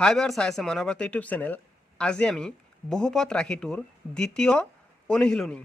হাই বাৰ চাই আছে মনৰ ইউটিউব চেনেল। আজি আমি বহুপদ ৰাশিটোৰ দ্বিতীয় অনুশীলনী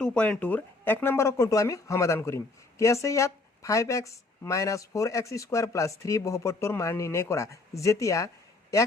2.2ৰ 1 নম্বৰ অংকটো আমি সমাধান কৰিম। কি আছে ইয়াত 5x - 4x স্কয়াৰ + 3 বহুপদটোৰ মান নিৰ্ণয় কৰা যেতিয়া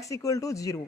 x = 0,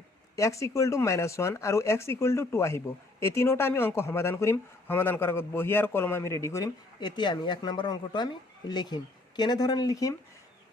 x = -1 আৰু x = 2 আহিব। এই তিনিটা আমি অংক সমাধান কৰিম। সমাধান কৰাৰ আগত বহি আৰু কলম আমি ৰেডি কৰিম। এতিয়া আমি 1 নম্বৰ অংকটো আমি লিখিম। কেনেধৰণে লিখিম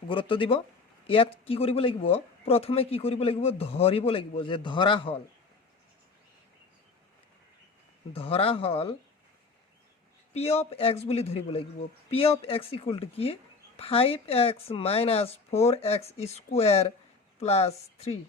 গুৰুত্ব দিব। ইয়াত কি কৰিব লাগিব, প্ৰথমে কি কৰিব লাগিব, ধৰিব লাগিব যে ধৰা হল p of x বুলি ধৰিব লাগিব। p of x = কি 5x - 4x স্কয়াৰ + 3।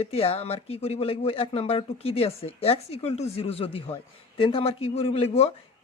এতিয়া আমাৰ কি কৰিব লাগিব, 1 নম্বৰটো কি দি আছে x = 0 যদি হয় তেন্তে আমাৰ কি কৰিব লাগিব,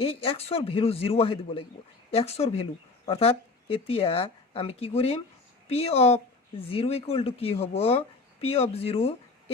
এই x ৰ ভ্যালু 0 আহি দিব লাগিব। x ৰ ভ্যালু অৰ্থাৎ এতিয়া আমি কি কৰিম, p of 0 = কি হ'ব, p of 0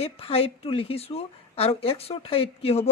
এই 5 টো লিখিছো আৰু x ৰ ঠাইত কি হ'ব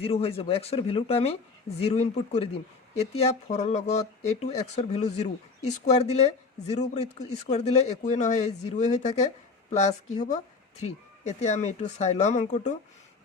0 হৈ যাব। x ৰ ভ্যালুটো আমি 0 ইনপুট কৰি দিম। এতিয়া 4 ৰ লগত এইটো x ৰ ভ্যালু 0 স্কয়াৰ দিলে 0 ওপৰত স্কয়াৰ দিলে একোৱে নহয়, 0 হৈ থাকে প্লাস কি হ'ব 3। এতিয়া আমি এইটো চাই লম অংকটো।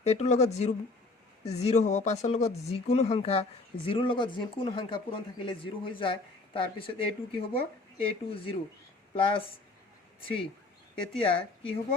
এইটোৰ লগত 0 হ'ব, 5 ৰ লগত যিকোনো সংখ্যা 0 ৰ লগত যিকোনো সংখ্যা পূৰণ থাকিলে 0 হৈ যায়। তাৰ পিছত এইটো কি হ'ব, এইটো 0 প্লাস 3। এতিয়া কি হ'ব,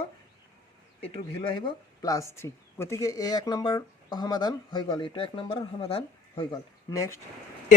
এইটোৰ ভ্যালু আহিব +3। গতিকে এই 1 নম্বৰ সমাধান হৈ গ'ল। এইটো 1 নম্বৰৰ সমাধান হৈ গ'ল। নেক্সট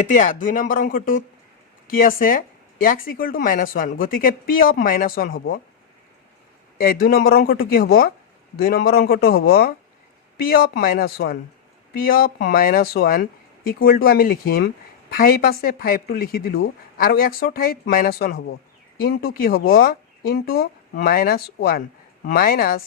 এতিয়া 2 নম্বৰ অংকটোত কি আছে x = -1, গতিকে p of -1 হ'ব। এই 2 নম্বৰ অংকটো কি হ'ব, 2 নম্বৰ অংকটো হ'ব p of -1 = আমি লিখিম 5 আছে 5 টো লিখি দিলো আৰু x ৰ ঠাইত -1 হ'ব ইনটু কি হ'ব, ইনটু -1 মাইনাস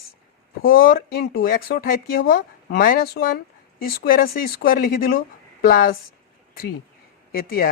4 ইনটু x ৰ ঠাইত কি হ'ব -1 স্কয়াৰ আছে স্কয়াৰ লিখি দিলো প্লাস 3। এতিয়া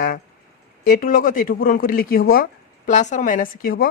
এইটোৰ লগত এইটো পূৰণ কৰিলে কি হ'ব, প্লাস আৰু মাইনাস কি হ'ব,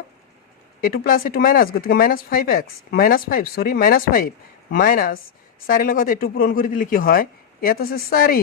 এইটো প্লাস এইটো মাইনাস, গতিকে -5x -5 মাইনাস 4 লগত এইটো পূৰণ কৰি দিলে কি হয়, ইয়াত আছে 4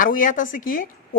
আৰু ইয়াত আছে কি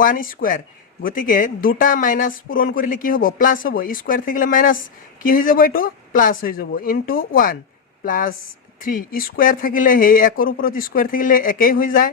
1 স্কয়াৰ। গতিকে দুটা মাইনাস পূৰণ কৰিলে কি হ'ব, প্লাস হ'ব, স্কয়াৰ থাকিলে মাইনাস কি হৈ যাব, এইটো প্লাস হৈ যাব ইনটু 1 প্লাস 3 স্কয়াৰ থাকিলে সেই একৰ ওপৰত স্কয়াৰ থাকিলে একেই হৈ যায়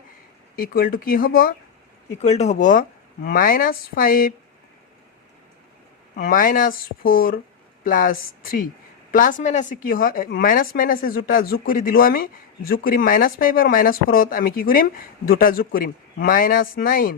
ইকুৱেল টু কি হ'ব, ইকুৱেল টু হ'ব -5 -4 প্লাস 3 প্লাস মাইনাস কি হয়, মাইনাস মাইনাসে দুটা যোগ কৰি দিলো আমি, যোগ কৰি -5 আৰু -4ত আমি কি কৰিম, দুটা যোগ কৰিম -9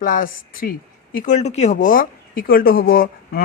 প্লাস 3 ইকুৱেল টু কি হ'ব, ইকুৱেল টু হ'ব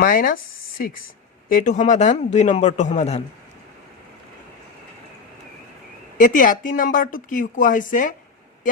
-6। এইটো সমাধান 2 নম্বৰটো সমাধান। এতিয়া 3 নম্বৰটোত কি কোৱা হৈছে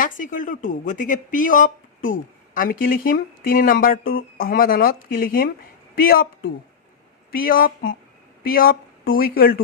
x = 2, গতিকে p of 2 আমি কি লিখিম, 3 নম্বৰটোৰ সমাধানত কি লিখিম, p of 2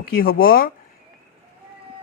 = কি হ'ব,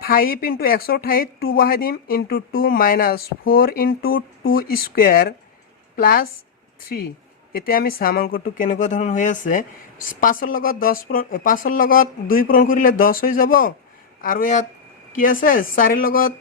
5 ইনটু x ৰ ঠাইত 2 বহাই দিম into 2 minus 4 into 2 square plus 3। এতিয়া আমি চাম অংকটো কেনেকুৱা ধৰণৰ হৈ আছে। 5 ৰ লগত 2 পূৰণ কৰিলে 10 হৈ যাব আৰু ইয়াত কি আছে 4 ৰ লগত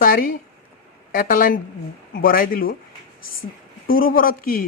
4 এটা লাইন বঢ়াই দিলো, 2 ৰ ওপৰত কি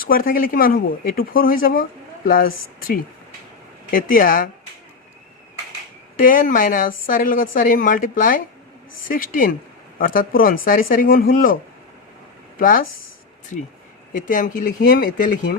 স্কয়াৰ থাকিলে কিমান হ'ব, এইটো 4 হৈ যাব প্লাস 3। এতিয়া 10 মাইনাস 4 ৰ লগত 4 মাল্টিপ্লাই 16 অৰ্থাৎ পূৰণ 4 4 গুণ 16 প্লাস 3। এতিয়া আমি কি লিখিম, এতিয়া লিখিম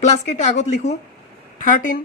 প্লাস কেইটা আগত লিখো 13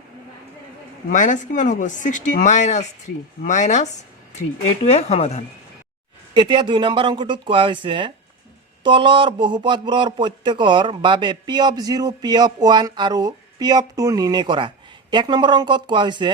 মাইনাস কিমান হ'ব 16 মাইনাস 3 এইটোৱে সমাধান। এতিয়া 2 নম্বৰ অংকটোত কোৱা হৈছে তলৰ বহুপদবোৰৰ প্ৰত্যেকৰ বাবে p of 0, p of 1 আৰু p of 2 নিৰ্ণয় কৰা। 1 নম্বৰ অংকত কোৱা হৈছে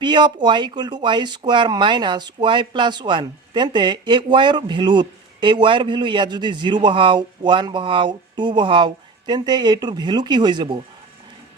p of y = y square minus y plus 1। তেন্তে এই y ৰ ভ্যালু ইয়াত যদি 0 বহাও, 1 বহাও, 2 বহাও তেন্তে এইটোৰ ভ্যালু কি হৈ যাব,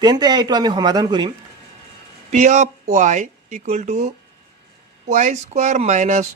তেন্তে এইটো আমি সমাধান কৰিম। p of y = y square minus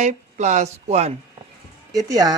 y plus 1। এতিয়া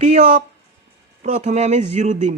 p of প্ৰথমে আমি 0 দিম,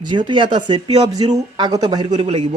যেহেতু ইয়াত আছে p of 0 আগতে বাহিৰ কৰিব লাগিব,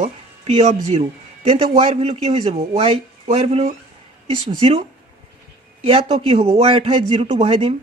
p of 0 তেন্তে y ৰ ভ্যালু কি হৈ যাব, y ৰ ভ্যালু ইজ 0। ইয়াতো কি হ'ব, y ৰ ঠাইত 0 টো বহাই দিম,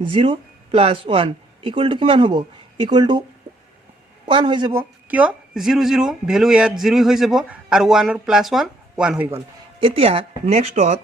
0 প্লাস 1 ইকুৱেল টু কিমান হ'ব, ইকুৱেল টু 1 হৈ যাব। কিয় 0 0 ভ্যালু ইয়াত 0 হৈ যাব আৰু 1 ৰ প্লাস 1 1 হৈ গ'ল এতিয়া নেক্সটত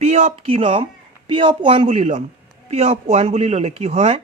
p অফ কি লম p অফ 1 বুলি লম p অফ 1 বুলি ললে কি হয়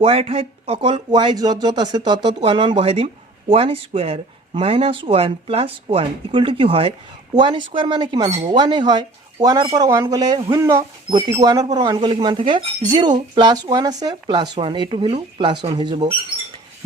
y ঠাইত অকল y যত যত আছে তত 1 1 বহাই দিম 1 square minus 1 plus 1 equal to কি হয় 1 স্কয়াৰ মানে কিমান হ'ব 1 এ হয় 1 ৰ পৰা 1 গলে শূন্য গতিকে 1 ৰ পৰা 1 গলে কিমান থাকে 0 plus 1 আছে plus 1 এইটো ভ্যালু plus 1 হৈ যাব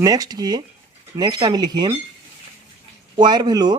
নেক্সট কি নেক্সট আমি লিখিম y ৰ ভ্যালু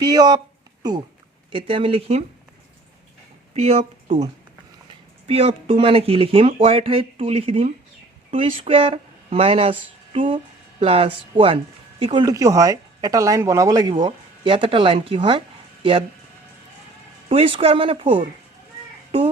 p of 2 এতিয়া আমি লিখিম p of 2 p of 2 মানে কি লিখিম y ঠাইত 2 লিখি দিম 2 square minus 2 plus 1 equal to কি হয় এটা লাইন বনাব লাগিব ইয়াত এটা লাইন কি হয় ইয়াত 2 স্কয়াৰ মানে 4 2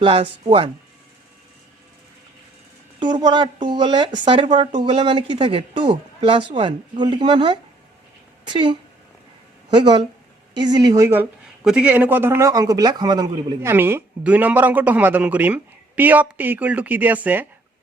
plus 1 2 ৰ পৰা 2 গলে 4 ৰ পৰা 2 গলে মানে কি থাকে 2 plus 1 equal to কিমান হয় 3 হৈ গল ইজিলি হৈ গল গতিকে এনেকুৱা ধৰণৰ অংকবিলাক সমাধান কৰিব লাগিব আমি 2 নম্বৰ অংকটো সমাধান কৰিম p of t equal to কি দি আছে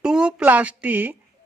2 plus t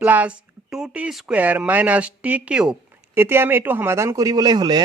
plus 2t square minus t cube এতিয়া আমি এটো সমাধান কৰিবলৈ হলে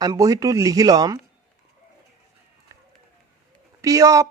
আমি বহিটো লিখি লম p of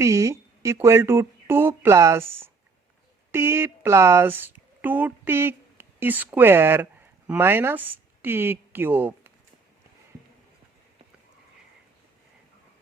t equal to 2 plus t plus 2t square minus t cube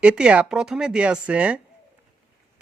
এতিয়া প্ৰথমে দিয়া আছে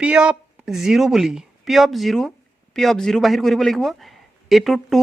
p of 0 বুলি p of 0 বাহিৰ কৰিব লাগিব এটো 2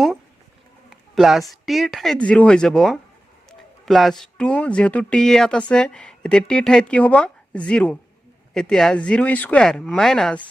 plus t ঠাইত 0 হৈ যাব plus 2 যেহেতু t ইয়াত আছে এতিয়া t ঠাইত কি হ'ব 0 এতিয়া 0 স্কয়াৰ minus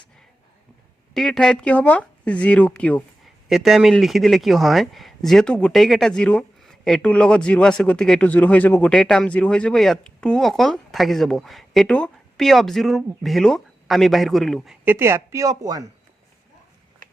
t ঠাইত কি হ'ব 0 কিউব এতিয়া আমি লিখি দিলে কি হয় যেহেতু গোটেই কেটা 0 এটোৰ লগত 0 আছে গতিকে এটো 0 হৈ যাব গোটেই টার্ম 0 হৈ যাব ইয়াত 2 অকল থাকি যাব এটো p of 0 ৰ ভ্যালু আমি বাহিৰ কৰিলো এতিয়া p of 1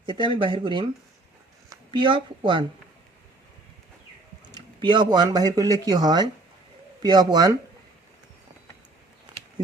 এতিয়া আমি বাহিৰ কৰিম p of 1 p of 1 বাহিৰ কৰিলে কি হয় p of 1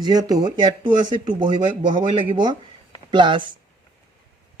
যেহেতু ইয়াত 2 আছে 2 বহাবই লাগিব প্লাস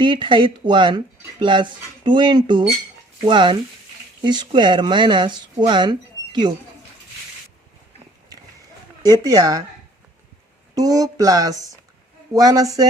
t ঠাইত 1 plus 2 into 1 square minus 1 cube এতিয়া 2 plus 1 আছে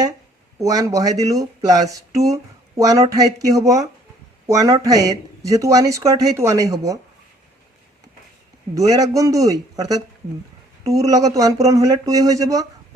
1 বহাই দিলু plus 2 1 ৰ ঠাইত কি হ'ব 1 ৰ ঠাইত যেহেতু 1 স্কয়াৰ ঠাইত 1 এ হ'ব 2 এৰ গুণ 2 অৰ্থাৎ 2 ৰ লগত 1 পূৰণ হলে 2 এ হৈ যাব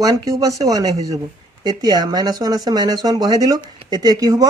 1 কিউব আছে 1 এ হৈ যাব এতিয়া -1 আছে -1 বহাই দিলু এতিয়া কি হ'ব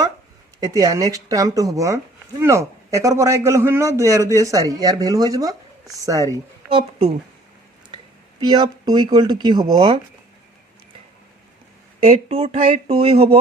এতিয়া নেক্সট টার্মটো হ'ব 0 1 ৰ পৰা 1 গলে 0 2 আৰু 2 4 ইয়াৰ ভ্যালু হৈ যাব 4 of 2 p of 2 equal to কি হ'ব এই 2 ঠাইত 2 হ'ব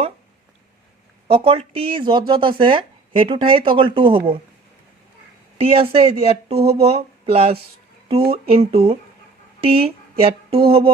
অকল t যত যত আছে হেতু ঠাইত অকল 2 হ'ব t আছে ইয়াত 2 হ'ব প্লাস 2 into t ইয়াত 2 হ'ব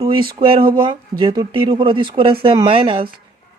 2 স্কয়াৰ হ'ব যেহেতু t ৰ ওপৰত স্কয়াৰ আছে মাইনাস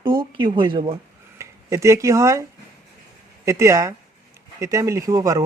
2 কিউব হৈ যাব এতিয়া কি হয় এতিয়া আমি লিখিব পাৰো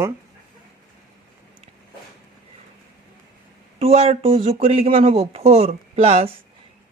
2 আৰু 2 যোগ কৰিলে কিমান হ'ব 4 প্লাস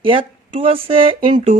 ইয়াত 2 আছে into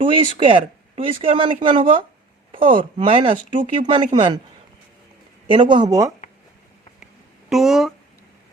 2 স্কয়াৰ মানে কিমান হ'ব 4 মাইনাস 2 কিউব মানে কিমান এনেকুৱা হ'ব 2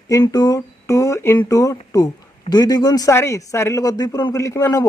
into 2 into 2 2 2 গুণ 4 4 লগত 2 পূৰণ কৰিলে কিমান হ'ব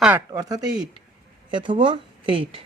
8 অৰ্থাৎ 8 এত হ'ব 8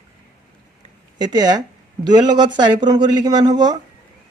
এতিয়া 2 এৰ লগত 4 পূৰণ কৰিলে কিমান হ'ব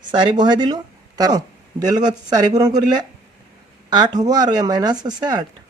4 বহাই দিলু তাৰ 2 এৰ লগত 4 পূৰণ কৰিলে 8 হ'ব আৰু মাইনাস আছে 8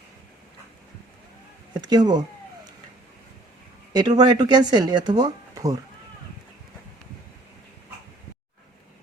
এত কি হ'ব এটোৰ পৰা এটো ক্যান্সেল এত হ'ব 4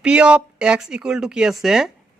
p of x equal to কি আছে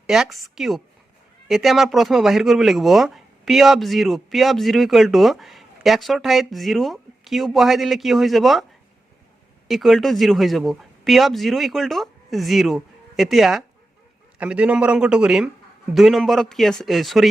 x কিউব এতে আমাৰ প্ৰথমে বাহিৰ কৰিব লাগিব p of 0 equal to x ৰ ঠাইত 0 কিউব বহাই দিলে কি হৈ যাব equal to 0 হৈ যাব p of 0 equal to 0 এতিয়া আমি 2 নম্বৰ অংকটো কৰিম 2 নম্বৰত কি আছে সৰি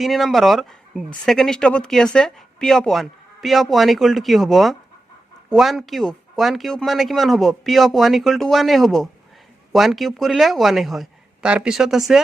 3 নম্বৰৰ সেকেন্ড স্টেপত কি আছে p of 1 equal to কি হ'ব 1 কিউব মানে কিমান হ'ব p of 1 equal to 1 এ হ'ব 1 কিউব কৰিলে 1 এ হয় তাৰ পিছত আছে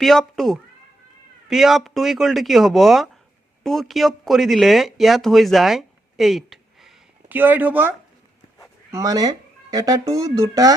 p of 2 equal to কি হ'ব 2 কিউব কৰি দিলে ইয়াত হৈ যায় 8 কিয় 8 হ'ব মানে এটা 2 দুটা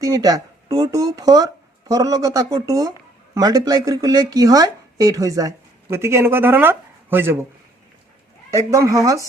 তিনিটা 2 2 4 4 লগত আকৌ 2 মাল্টিপ্লাই কৰি কৰিলে কি হয় 8 হৈ যায় গতিকে এনেকুৱা ধৰণৰ হৈ যাব একদম সহজ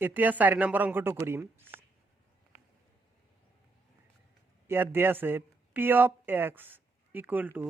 এতিয়া 4 নম্বৰ অংকটো কৰিম ইয়াত দিয়া আছে p of x equal to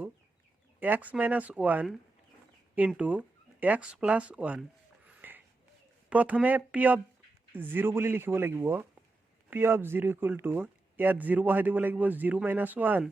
x minus 1 into x plus 1 প্ৰথমে p of 0 বুলি লিখিব লাগিব p of 0 equal to ইয়াত 0 বহাই দিব লাগিব 0 minus 1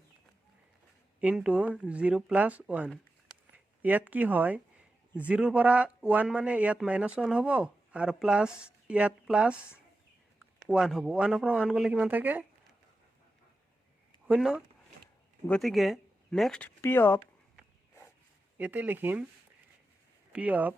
into 0 plus 1 ইয়াত কি হয় 0 পৰা 1 মানে ইয়াত minus 1 হ'ব আৰু plus ইয়াত plus 1 হ'ব 1 পৰা 1 গলে কিমান থাকে 0 গতিকে next p of এতে লিখিম p of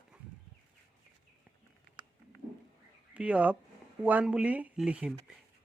1 বুলি লিখিম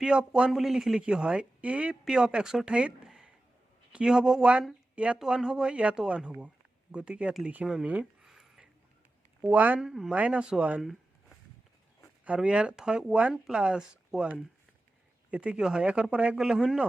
p of 1 বুলি লিখিলে কি হয় এই p of x ৰ ঠাইত কি হ'ব 1 ইয়াত 1 হ'ব ইয়াত 1 হ'ব গতিকে ইয়াত লিখিম আমি 1 minus 1 আৰু ইয়াত হয় 1 plus 1 এতে কি হয় 1 ৰ পৰা 1 গলে 0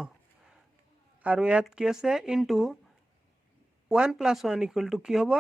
আৰু ইয়াত কি আছে ইনটু 1 plus 1 equal to কি হ'ব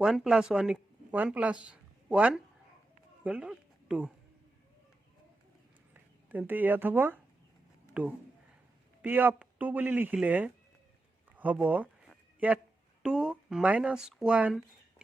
1 plus 1 equal to 2 তেন্তে ইয়াত হ'ব 2 p of 2 বুলি লিখিলে হ'ব ইয়াত 2 minus 1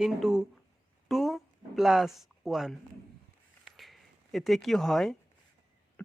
into 2 plus 1 এতে কি হয়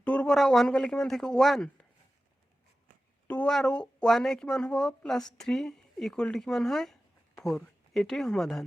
2 ৰ পৰা 1 গলে কিমান থাকে 1 2 আৰু 1 এ কিমান হ'ব plus 3 equal to কিমান হয় 4 এটাই সমাধান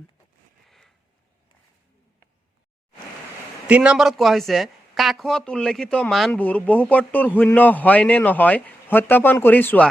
3 নম্বৰত কোৱা হৈছে কাখত উল্লেখিত মানবোৰ বহুপদটোৰ শূন্য হয় নে নহয় সত্যাপন কৰি চোৱা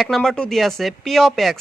1 নম্বৰটো দিয়া আছে p of x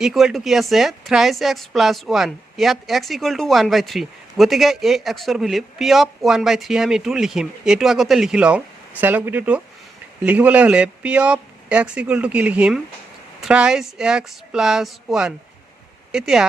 equal to কি আছে thrice x plus 1 ইয়াত x equal to 1/3 গতিকে এই x ৰ ভ্যালু p of 1/3 আমি এটো লিখিম এটো আগতে লিখি লওঁ চালক ভিডিওটো লিখিবলৈ হলে p of x equal to কি লিখিম thrice x plus 1 এতিয়া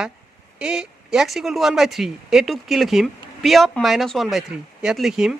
এই x equal to 1/3 এটো কি লিখিম p of minus 1/3 ইয়াত লিখিম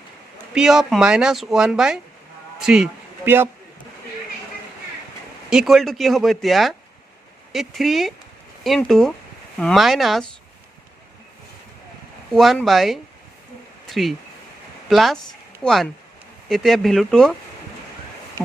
p of minus 1/3 p of equal to কি হ'ব এতিয়া এই 3 into minus 1/3 plus 1 এতিয়া ভ্যালুটো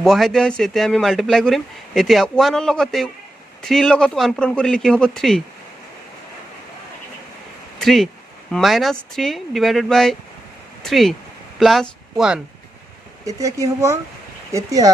বহাই দিয়া হৈছে এতিয়া আমি মাল্টিপ্লাই কৰিম এতিয়া 1 ৰ লগতে 3 ৰ লগত 1 পূৰণ কৰিলে কি হ'ব 3 minus 3 divided by 3 plus 1 এতিয়া কি হ'ব এতিয়া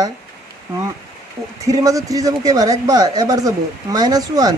3 ৰ মাজত 3 যাব কেবাৰ এবাৰ যাব -1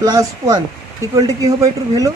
plus 1 equal to কি হ'ব এটোৰ ভ্যালু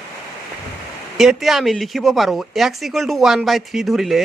এতিয়া আমি লিখিব পাৰো x equal to 1/3 ধৰিলে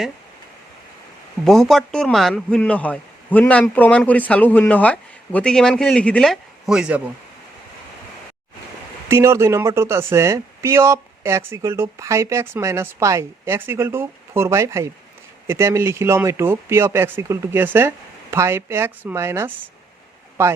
বহুপদটোৰ মান শূন্য হয় শূন্য আমি প্ৰমাণ কৰি চালো শূন্য হয় গতিকে ইমানখিনি লিখি দিলে হৈ যাব 3 ৰ 2 নম্বৰটোত আছে p of x equal to 5x minus pi x equal to 4/5 এতিয়া আমি লিখি লম এটো p of x equal to কি আছে 5x minus pi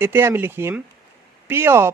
এতিয়া আমি লিখিম p of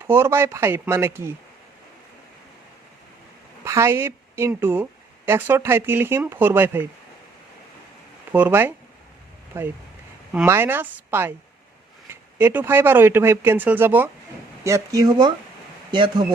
4/5 মানে কি 5 into x ৰ ঠাইত কি লিখিম 4/5 minus pi এটো 5 আৰু এটো 5 কেনসেল যাব ইয়াত কি হ'ব ইয়াত হ'ব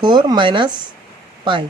4 minus pi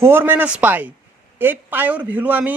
4 minus pi এই পাইৰ ভ্যালু আমি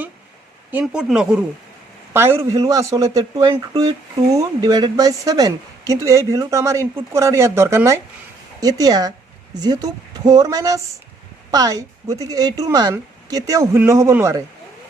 ইনপুট নকৰো পাইৰ ভ্যালু আসলতে 22 divided by 7 কিন্তু এই ভ্যালুটো আমাৰ ইনপুট কৰাৰ ইয়াত দৰকাৰ নাই এতিয়া যেহেতু 4 minus pi গতিকে এইটোৰ মান কেতিয়াও শূন্য হ'ব নোৱাৰে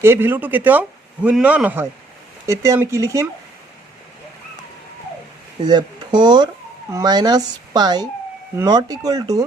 এই ভ্যালুটো কেতিয়াও শূন্য নহয় এতিয়া আমি কি লিখিম যে 4 minus pi not equal to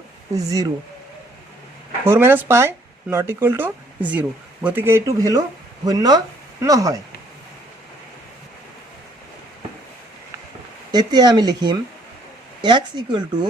0 4 minus pi not equal to 0 গতিকে এইটো ভ্যালু শূন্য নহয় এতিয়া আমি লিখিম x equal to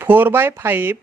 4/5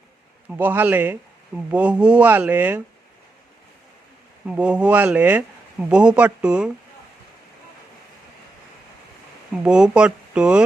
বহুৱালে বহুপদটোৰ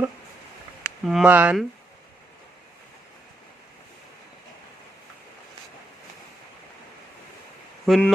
মান শূন্য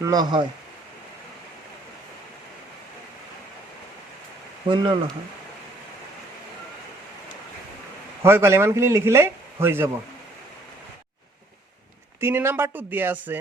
নহয়, শূন্য নহয়। হৈ গ'ল, ইমানখিনি লিখিলেই হৈ যাব। 3 নম্বৰটো দিয়া আছে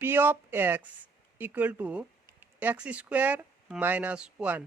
p of x equal to x square minus 1.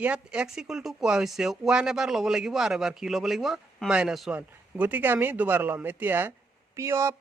ইয়াত x equal to কোৱা হৈছে 1 এবাৰ ল'ব লাগিব আৰু এবাৰ কি ল'ব লাগিব -1, গতিকে আমি দুবাৰ ল'ম। এতিয়া p of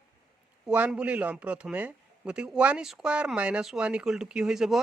1 বুলি ল'ম প্ৰথমে, গতিকে 1 স্কোয়াৰ -1 equal to কি হৈ যাব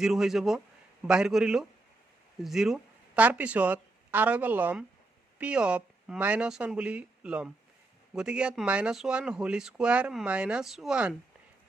0 হৈ যাব, বাহিৰ কৰিলোঁ 0। তাৰপিছত আৰু এবাৰ ল'ম p of -1 বুলি ল'ম, গতিকে ইয়াত -1 হোল স্কোয়াৰ -1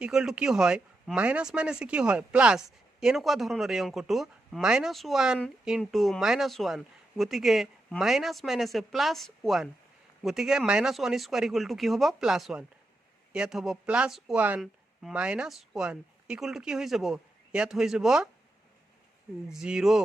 ইকুৱেল টু কি হয় মাইনাছ মাইনাছে কি হয় প্লাছ, এনেকুৱা ধৰণৰ এই অংকটো -1 ইনটু -1, গতিকে মাইনাছ মাইনাছে +1, গতিকে -1 স্কোয়াৰ ইকুৱেল টু কি হ'ব +1, ইয়াত হ'ব +1 -1 ইকুৱেল টু কি হৈ যাব, ইয়াত হৈ যাব 0,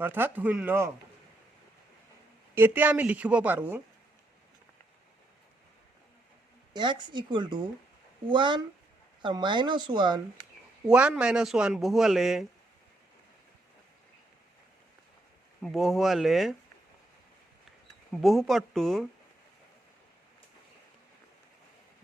অৰ্থাৎ 0। এতিয়া আমি লিখিব পাৰোঁ x ইকুৱেল টু 1 আৰু -1, 1 -1 বহুৱালে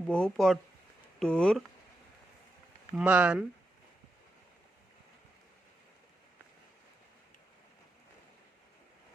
বহুপদটোৰ মান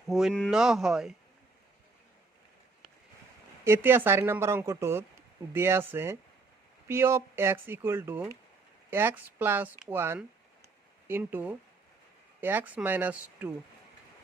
শূন্য হয়। এতিয়া 4 নম্বৰ অংকটোত দিয়া আছে p of x equal to x plus 1 into x minus 2.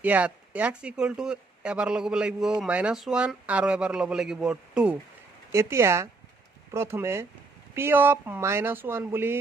ইয়াত x equal to এবাৰ লগাব লাগিব -1 আৰু এবাৰ ল'ব লাগিব 2। এতিয়া প্ৰথমে p of -1 বুলি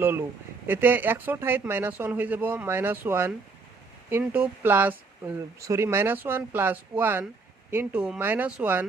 ল'লোঁ, এতিয়া x ৰ ঠাইত -1 হৈ যাব, -1 into -1 plus 1 into -1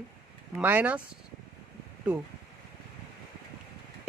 -2।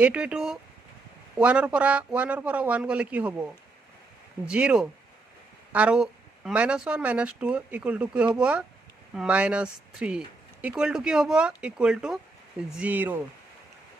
এইটো 1 পৰা 1 গ'লে কি হ'ব 0, আৰু -1 -2 ইকুৱেল টু কি হ'ব -3, ইকুৱেল টু কি হ'ব ইকুৱেল টু 0।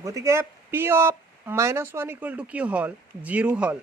গতিকে p of -1 ইকুৱেল টু কি হ'ল 0 হ'ল।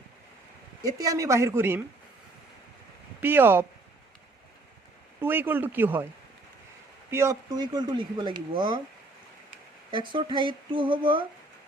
এতিয়া আমি বাহিৰ কৰিম p of 2 ইকুৱেল টু কি হয়, p of 2 ইকুৱেল টু লিখিব লাগিব x ৰ ঠাইত 2 হ'ব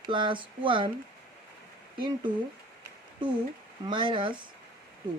+1 ইনটু 2 -2।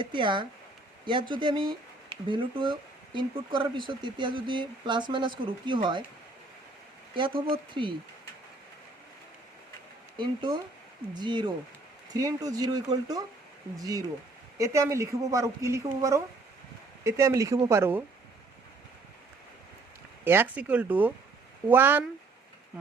এতিয়া ইয়াত যদি আমি ভেলুটো ইনপুট কৰাৰ পিছত তেতিয়া যদি প্লাছ মাইনাছ কৰোঁ কি হয়, ইয়াত হ'ব 3 ইনটু 0, 3 ইনটু 0 ইকুৱেল টু 0। এতিয়া আমি লিখিব পাৰোঁ, কি লিখিব পাৰোঁ, এতিয়া আমি লিখিব পাৰোঁ x ইকুৱেল টু 1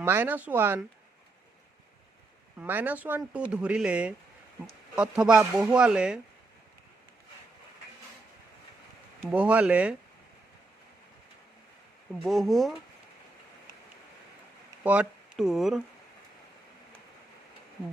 -1 টো ধৰিলে অথবা বহুৱালে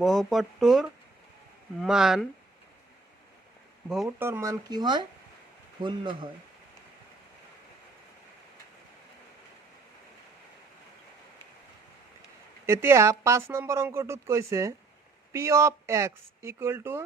বহুপদটোৰ মান কি হয় 0 হয়। এতিয়া 5 নম্বৰ অংকটোত কৈছে p of x equal to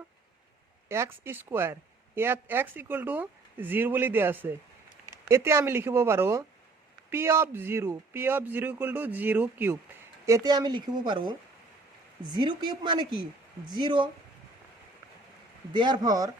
x square, ইয়াত x equal to 0 বুলি দিয়া আছে। এতিয়া আমি লিখিব পাৰোঁ p of 0 equal to 0 cube. এতিয়া আমি লিখিব পাৰোঁ 0 কিউব মানে কি 0, therefore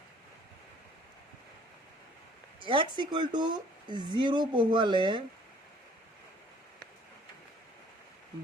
x equal to 0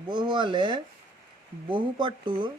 বহুৱালে বহুপদটোৰ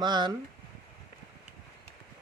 মান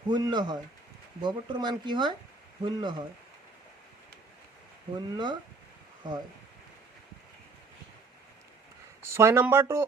0 হয়, বহুপদটোৰ মান কি হয় 0 হয়। 6 নম্বৰটো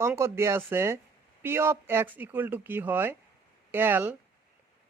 অংকত দিয়া আছে p of x equal to কি হয় l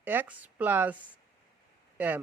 x plus m।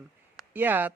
ইয়াত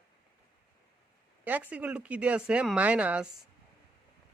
x equal to কি দিয়া আছে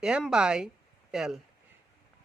-m/l।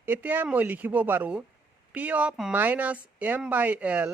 এতিয়া মই লিখিব পাৰোঁ p of -m/l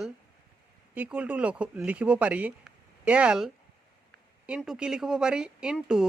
equal to লিখিব পাৰি l ইনটু কি লিখিব পাৰি into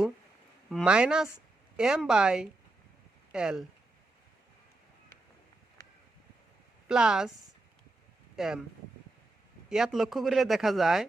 minus M by L plus M. ইয়াত লক্ষ্য কৰিলে দেখা যায়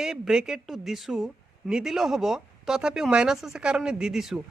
এই ব্ৰেকেটটো দিছোঁ, নিদিলেও হ'ব, তথাপিও মাইনাছ আছে কাৰণে দি দিছোঁ।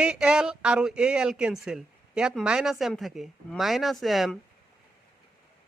এই এল আৰু এই এল কেঞ্চেল, ইয়াত মাইনাছ এম থাকে, মাইনাছ এম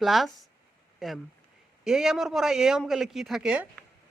প্লাছ এম। এই এমৰ পৰা এই এম গ'লে কি থাকে,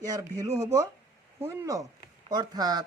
ইয়াৰ ভেলু হ'ব 0, অৰ্থাৎ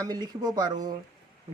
আমি লিখিব পাৰোঁ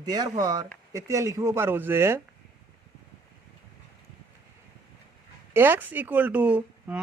therefore এতিয়া লিখিব পাৰোঁ যে x equal to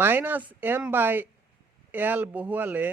minus M by L বহুৱালে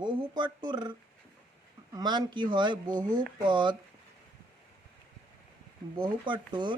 বহুপদটোৰ মান কি হয়, বহুপদটোৰ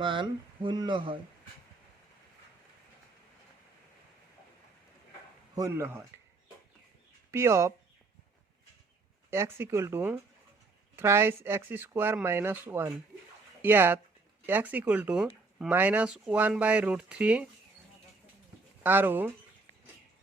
মান 0 হয়, 0 হয়। p of x equal to thrice x square minus 1, ইয়াত x equal to minus 1 by root 3 আৰু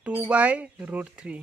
2 by root 3।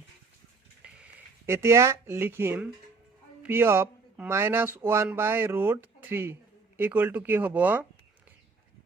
এতিয়া লিখিম p of minus 1 by root 3 equal to কি হ'ব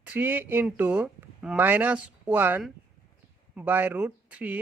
3 into minus 1 by root 3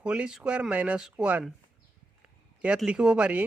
whole square minus 1। ইয়াত লিখিব পাৰি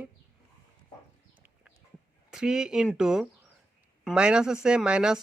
3 into minus আছে, মাইনাছ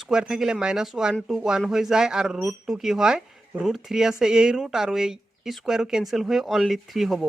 স্কোয়াৰ থাকিলে মাইনাছ 1 to 1 হৈ যায়, আৰু ৰুটটো কি হয় ৰুট 3 আছে, এই ৰুট আৰু এই স্কোয়ারও কেনসেল হৈ অনলি 3 হ'ব,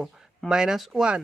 মাইনাছ 1।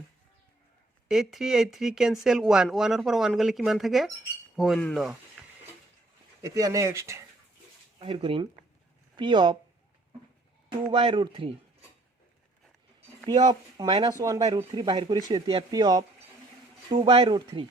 এই 3 কেনসেল 1, 1ৰ পৰা 1 গ'লে কিমান থাকে 0। এতিয়া নেক্সট বাহিৰ কৰিম p of 2 by root 3, p of minus 1 by root 3 বাহিৰ কৰিছোঁ। এতিয়া p of 2 by root 3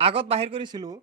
আগত বাহিৰ কৰিছিলোঁ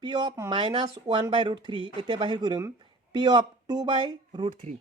p of minus 1 by root 3, এতিয়া বাহিৰ কৰিম p of 2 by root 3।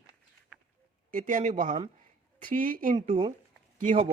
এতিয়া আমি বহাম 3 into কি হ'ব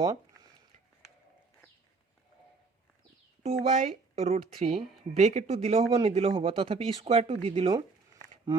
2 by root 3, ব্ৰেকেটটো দিলেও হ'ব নিদিলেও হ'ব, তথাপি স্কোয়াৰটো দি দিলোঁ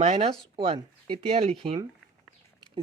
মাইনাছ 1। এতিয়া লিখিম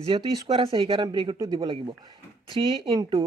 যেহেতু স্কোয়াৰ আছে সেইকাৰণে ব্ৰেকেটটো দিব লাগিব 3 into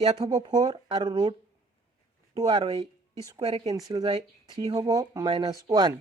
ইয়াত হ'ব 4 আৰু ৰুট 2 আৰু এই স্কোয়াৰে কেনসেল যায় 3 হ'ব মাইনাছ 1।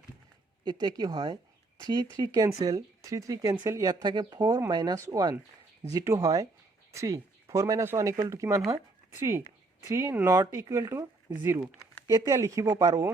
এতিয়া কি হয় 3 কেনসেল, 3 কেনসেল, ইয়াত থাকে 4 মাইনাছ 1 যিটো হয় 3। 4 মাইনাছ 1 ইকুৱেল টু কিমান হয় 3 নট ইকুৱেল টু 0। এতিয়া লিখিব পাৰোঁ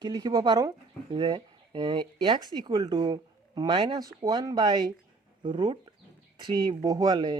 কি লিখিব পাৰোঁ যে x equal to minus 1 by root 3 বহুৱালে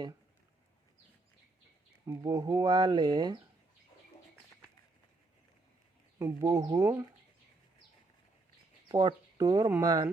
বহুপদটোৰ মান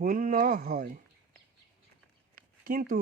0 হয়, কিন্তু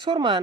xৰ মান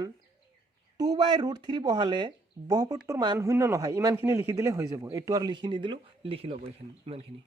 2 by root 3 বহালে বহুপদটোৰ মান 0 নহয়। ইমানখিনি লিখি দিলে হৈ যাব, এইটো আৰু লিখি নিদিলোঁ, লিখি ল'ব এইখিনি ইমানখিনি।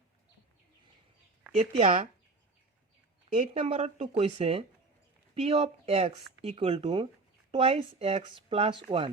এতিয়া 8 নম্বৰটো কৈছে p of x equal to twice x plus 1,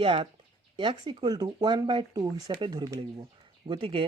ইয়াত x equal to 1 by 2 হিচাপে ধৰিব লাগিব। গতিকে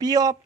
p of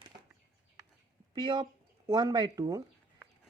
1 by 2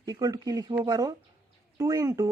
equal to কি লিখিব পাৰোঁ 2 into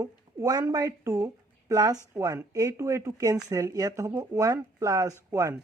1 by 2 plus 1, এইটো কেনসেল, ইয়াত হ'ব 1 plus 1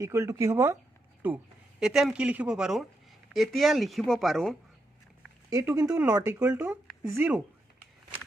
equal to কি হ'ব 2। এতিয়া আমি কি লিখিব পাৰোঁ, এইটো কিন্তু নট ইকুৱেল টু 0।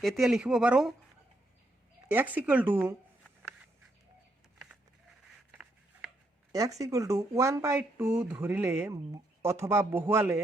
এতিয়া লিখিব পাৰোঁ x ইকুৱেল টু 1 by 2 ধৰিলে অথবা বহুৱালে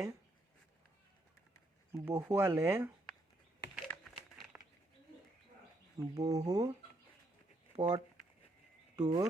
বহুপদটোৰ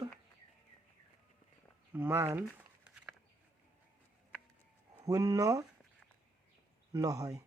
মান 0 নহয়।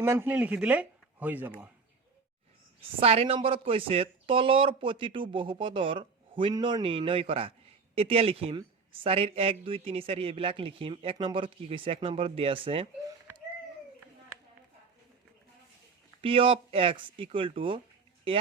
ইমানখিনি লিখি দিলে হৈ যাব। 4 নম্বৰত কৈছে তলৰ প্ৰতিটো বহুপদৰ শূন্য নিৰ্ণয় কৰা। এতিয়া লিখিম 4 1 2 3 4 এইবিলাক লিখিম। 1 নম্বৰত কি কৈছে? 1 নম্বৰত দিয়া আছে p of x equal to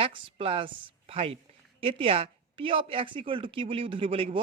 x plus 5. এতিয়া p of x equal to কি বুলি ধৰিব লাগিব?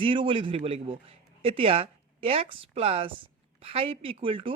0 বুলি ধৰিব লাগিব। এতিয়া x plus 5 equal to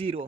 0.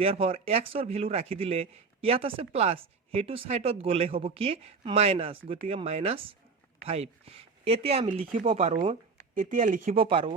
therefore x ৰ ভ্যালু ৰাখি দিলে ইয়াত আছে প্লাস, হেতু সাইডত গলে হ'ব কি মাইনাস, গতিকে -5। এতিয়া আমি লিখিব পাৰো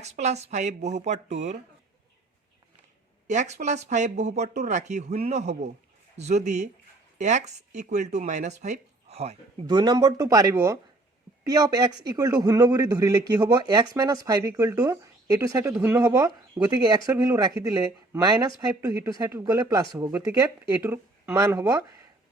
x plus 5 বহুপদটোৰ ৰাখি শূন্য হ'ব যদি x equal to -5 হয়। 2 নম্বৰটো পাৰিব p of x equal to 0 বুলি ধৰিলে কি হ'ব? x minus 5 equal to এইটো সাইডত 0 হ'ব, গতিকে x ৰ ভ্যালু ৰাখি দিলে -5 টো হিটো সাইডত গলে প্লাস হ'ব, গতিকে এইটোৰ মান হ'ব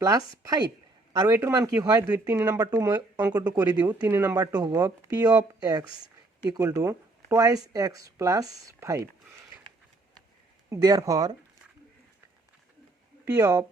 +5। আৰু এইটোৰ মান কি হয়? 3 নম্বৰটো মই অংকটো কৰি দিও। 3 নম্বৰটো হ'ব p of x equal to twice x plus 5. therefore p of,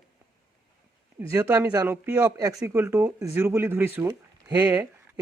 যেহেতু আমি জানো p of x equal to 0 বুলি ধৰিছো, হে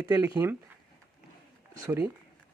এতিয়া লিখিম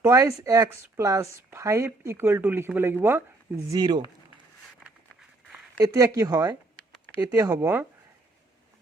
twice x plus 5 equal to লিখিব লাগিব 0। এতিয়া কি হয়? এতিয়া হ'ব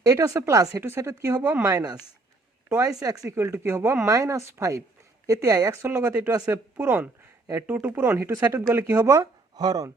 এইটো আছে প্লাস, হেতু সাইডত কি হ'ব? Minus. twice x equal to কি হ'ব? -5। এতিয়া x ৰ লগত এইটো আছে পূৰণ, 2 টু পূৰণ, হেতু সাইডত গলে কি হ'ব? হৰণ।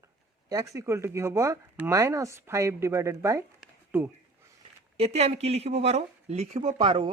x equal to কি হ'ব? -5 divided by 2। এতিয়া আমি কি লিখিব পাৰো? লিখিব পাৰো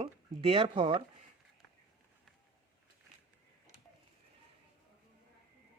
therefore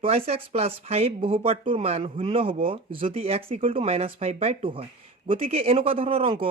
twice x plus 5 বহুপদটোৰ মান শূন্য হ'ব যদি x equal to -5/2 হয়। গতিকে এনেকুৱা ধৰণৰ অংক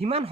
হিমান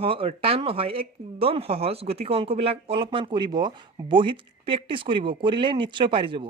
টান নহয়, একদম সহজ। গতিকে অংকবিলাক অলপমান কৰিব, বহিত প্ৰেক্টিচ কৰিব, কৰিলে নিশ্চয় পাৰি যাব।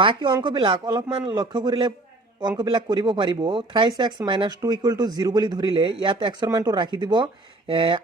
বাকি অংকবিলাক অলপমান লক্ষ্য কৰিলে অংকবিলাক কৰিব পাৰিব। thrice x minus 2 equal to 0 বুলি ধৰিলে ইয়াত x ৰ মানটো ৰাখি দিব,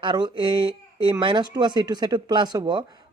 আৰু এই -2 আছে এইটো সাইডত প্লাস হ'ব,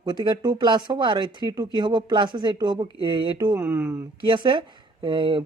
গতিকে 2 প্লাস হ'ব, আৰু 3 টো কি হ'ব? প্লাস আছে, এইটো হ'ব এইটো কি আছে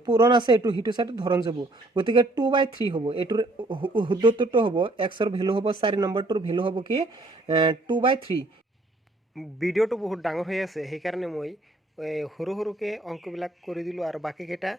পূৰণ আছে, এইটো হিটো সাইডত ধৰণ যাব, গতিকে 2/3 হ'ব। এইটোৰ শুদ্ধটো হ'ব x ৰ ভ্যালু হ'ব 4 নম্বৰটোৰ ভ্যালু হ'ব কি 2/3। ভিডিওটো বহুত ডাঙৰ হৈ আছে, সেইকাৰণে মই সৰু সৰুকে অংকবিলাক কৰি দিলোঁ। আৰু বাকীকেইটা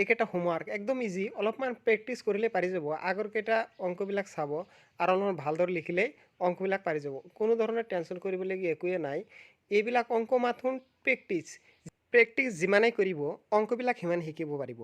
এইকেইটা হোমৱৰ্ক একদম ইজি, অলপমান প্ৰেক্টিচ কৰিলে পাৰি যাব। আগৰকেইটা অংকবিলাক চাব আৰু অলপমান ভালদৰে লিখিলেই অংকবিলাক পাৰি যাব। কোনো ধৰণৰ টেনশ্যন কৰিবলগীয়া একোৱে নাই। এইবিলাক অংক মাথোন প্ৰেক্টিচ যিমানেই কৰিব অংকবিলাক সিমান শিকিব পাৰিব।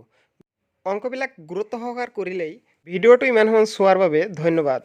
অংকবিলাক গুৰুত্ব সহকাৰ কৰিলেই। ভিডিওটো ইমান সময় চোৱাৰ বাবে ধন্যবাদ।